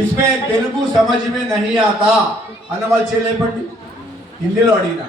इसमें तेलुगु समझ में नहीं आता అన్న వాళ్ళు చేయలేపండి. హిందీలో అడిగిన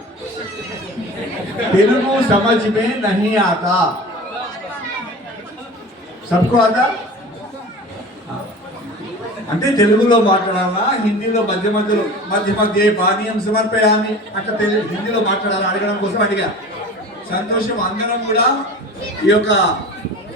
తెలుగు समझ में नहीं आता सबको आता అంటే తెలుగులో మాట్లాడాలా, హిందీలో మధ్య మధ్య పానీయం సమర్పయామి అట్లా హిందీలో మాట్లాడాలా అడగడం కోసం అడిగా. సంతోషం. అందరం కూడా ఈ యొక్క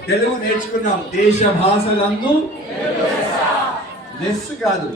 తెలుగు నేర్చుకున్నాం. దేశ భాషలందు లెస్ కాదు.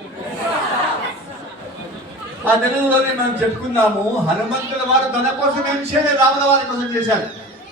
ఆ తెలుగులోనే మనం చెప్పుకుందాము. హనుమంతుల వారు తన కోసం ఏం చేయలేదు, రాముల వారి కోసం చేశారు.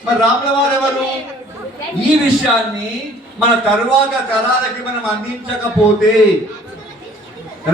మరి రాముల వారు ఎవరు? ఈ విషయాన్ని మన తరువాత తరాలకి మనం అందించకపోతే,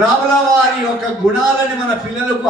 రాముల వారి యొక్క గుణాలని మన పిల్లలకు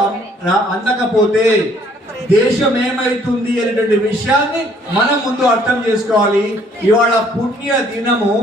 అందకపోతే దేశం ఏమైతుంది అనేటువంటి విషయాన్ని మనం ముందు అర్థం చేసుకోవాలి. ఇవాళ పుణ్య దినము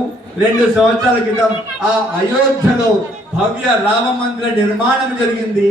2 సంవత్సరాల క్రితం ఆ అయోధ్యలో భవ్య రామ మందిర నిర్మాణం జరిగింది.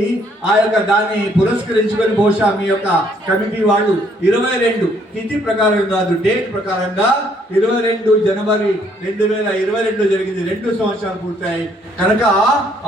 ఆ యొక్క దాన్ని పురస్కరించుకొని బహుశా మీ యొక్క కమిటీ వాళ్ళు 22 తిథి ప్రకారం కాదు, డేట్ ప్రకారంగా 22 జనవరి 2022 జరిగింది. 2 సంవత్సరాలు పూర్తయి కనుక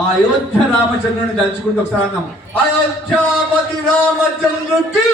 ఆ అయోధ్య రామచంద్రుని తలుచుకుంటూ ఒకసారి అన్నాం, అయోధ్యాపతి రామచంద్రుడికి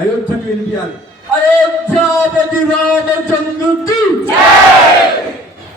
అయోధ్యకి వినిపించాలి. అయోధ్యాపతి రామచంద్రుడికి.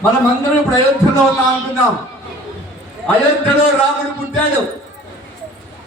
మనం అందరం ఇప్పుడు అయోధ్యలో ఉన్నాం అంటున్నాం. అయోధ్యలో రాముడు పుట్టాడు,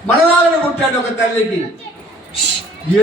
మనవాళ్ళని పుట్టాడు. ఒక తల్లికి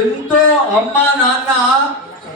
ఎంతో అమ్మా నాన్న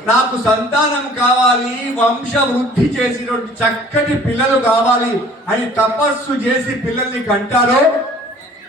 నాకు సంతానం కావాలి, వంశ వృద్ధి చేసినటువంటి చక్కటి పిల్లలు కావాలి అని తపస్సు చేసి పిల్లల్ని కంటారో.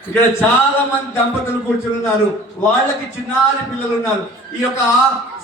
ఇక్కడ చాలా మంది దంపతులు కూర్చున్నారు, వాళ్ళకి చిన్నారి పిల్లలు ఉన్నారు. ఈ యొక్క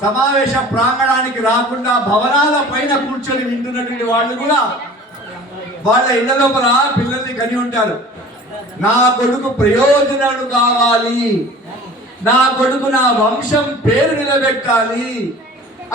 సమావేశ ప్రాంగణానికి రాకుండా భవనాల పైన కూర్చొని వింటున్నటువంటి వాళ్ళు కూడా వాళ్ళ ఇళ్ల లోపల పిల్లల్ని కని ఉంటారు. నా కొడుకు ప్రయోజనాలు కావాలి, నా కొడుకు నా వంశం పేరు నిలబెట్టాలి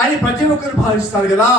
అని ప్రతి ఒక్కరు భావిస్తారు కదా.